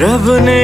रब ने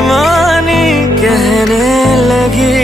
मानी कहने लगी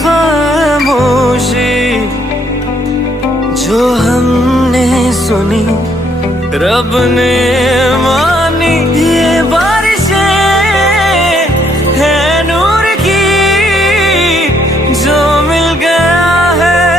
खामोशी, जो हमने सुनी रब ने मानी। ये बारिशें है नूर की, जो मिल गया है,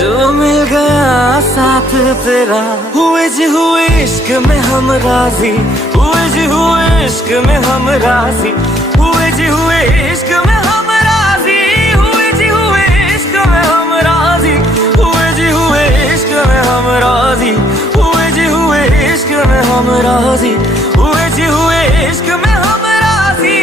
जो मिल गया साथ तेरा। हुए जी हुए इश्क में हम राजी, हुए जी हुए इश्क में हम राजी, हुए जी हुए इश्क में हम राजी, हुए जी हुए इश्क में हम राजी, हुए जी हुए इश्क में हम राजी, हुए जी हुए इश्क में हम राजी, हुए जी हुए इश्क में हम राजी,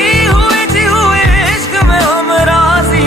हुए जी हुए इश्क में हम राजी।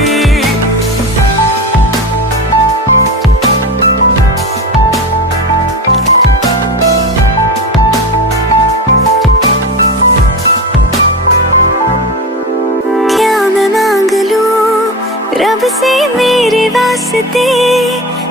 रब से मेरे वास्ते,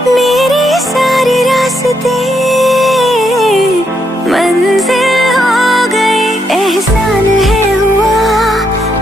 मेरे सारे रास्ते मंजिल हो गए। एहसान है हुआ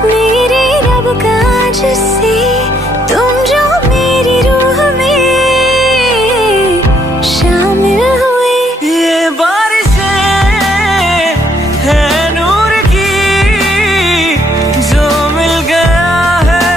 मेरे रब का जिससे, तुम जो मेरी रूह में शामिल हुए। ये बारिशें है नूर की, जो मिल गया है,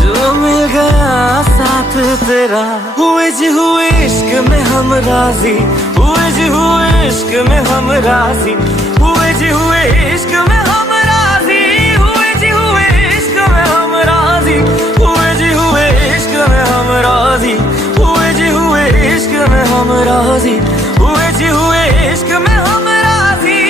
जो मिल गया साथ तेरा। हुए जी हुए इश्क में हम राजी, हुए जी हुए इश्क में हम राजी, हुए जी हुए इश्क में हम राजी, हुए जी हुए इश्क में हम राजी, हुए जी हुए इश्क में हम राजी, हुए जी हुए इश्क में हम राजी, हुए जी हुए इश्क में हम राजी,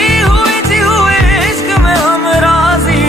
हुए जी हुए इश्क में हम राजी।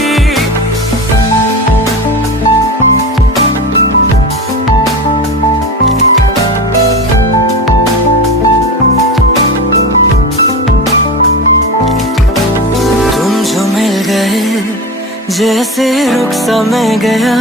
जैसे रुख समय गया,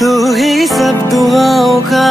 तू ही सब दुआओं का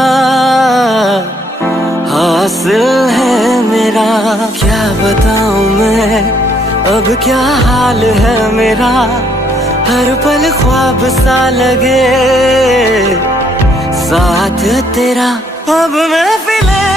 हासिल है मेरा। क्या बताऊं मैं अब क्या हाल है मेरा, हर पल ख्वाब सा लगे साथ तेरा। अब महफिलें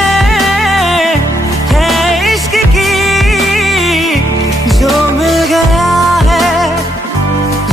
है इश्क की, जो मिल गया है,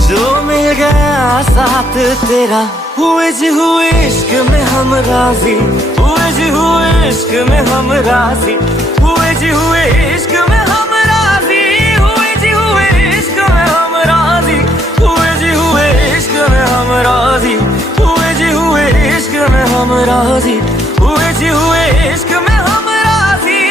जो मिल गया साथ तेरा। हुए जी हुए इश्क में हम राजी, हुए जी हुए इश्क में हम राजी, हुए जी हुए इश्क में हम राजी, हुए जी हुए इश्क में हम राजी, हुए जी हुए इश्क में हम राजी, हुए जी हुए इश्क में हम राजी, हुए जी हुए इश्क में हम राजी,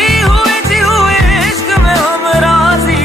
हुए जी हुए इश्क में हम राजी।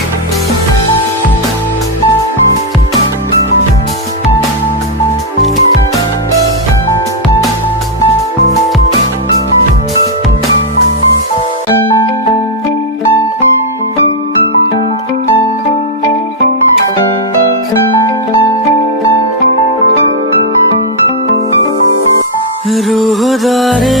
रूहदारी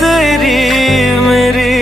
तेरी मेरी,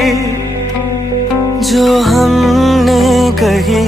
जो हमने कही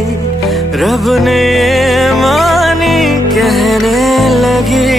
रब ने मानी कहने लगी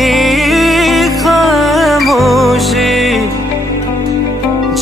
खामोशी,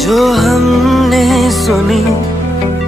जो हमने सुनी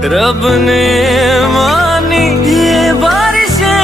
रब ने मानी। ये बारिशें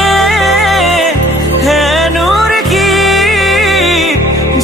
है नूर की,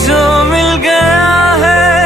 जो मिल गया है,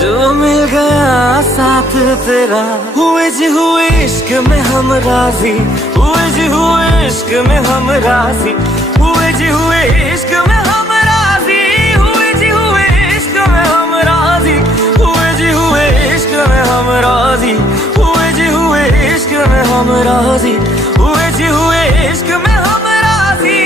जो मिल गया साथ तेरा। हुए जी हुए इश्क में हम राजी, हुए जी हुए इश्क में हम राजी, हुए जी हुए इश्क में हम राजी, हुए जी हुए इश्क में हम राजी, हुए जी हुए इश्क में हम राजी, हुए जी हुए इश्क में हम राजी, हुए जी हुए इश्क में हम राजी,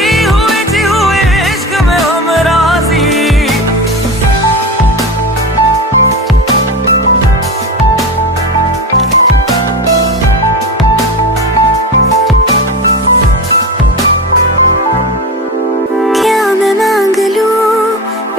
हुए जी हुए इश्क में हम राजी।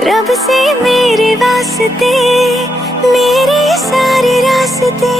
रब से मेरे वास्ते, मेरे सारे रास्ते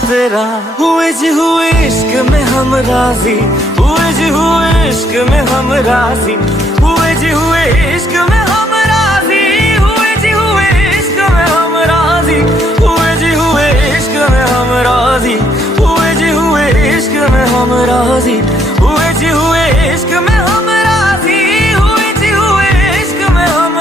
तेरा। हुए जी हुए इश्क में हम राजी, हुए जी हुए इश्क में हम राजी, हुए जी हुए इश्क में हम राजी, हुए जी हुए इश्क में हम राजी, हुए जी हुए इश्क में हम राजी, हुए जी हुए इश्क में हम राजी, हुए जी हुए इश्क में हम राजी, हुए जी हुए इश्क में हम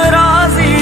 राजी।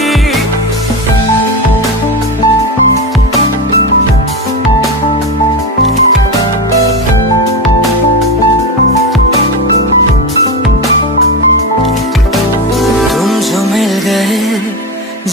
तुम जो मिल गए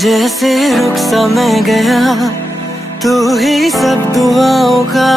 जैसे रुख सा मैं गया, तू ही सब दुआओं का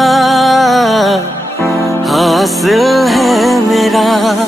हासिल है मेरा।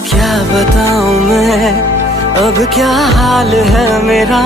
क्या बताऊं मैं अब क्या हाल है मेरा,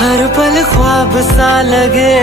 हर पल ख्वाब सा लगे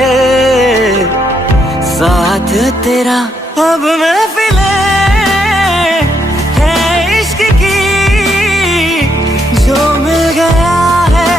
साथ तेरा। अब महफिले है इश्क की, जो मिल गया है,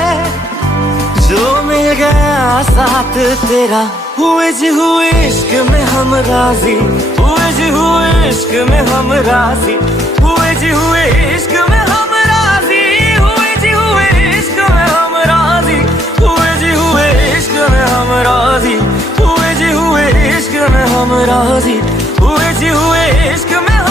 जो मिल गया साथ तेरा। हुए जी हुए इश्क में हम राजी, हुए जी हुए इश्क में हम राजी, हुए जी हुए इश्क में हम राजी, हुए जी हुए इश्क में हम राजी, हुए जी हुए इश्क में हम राजी, हुए जी हुए इश्क में हम राजी, हुए जी हुए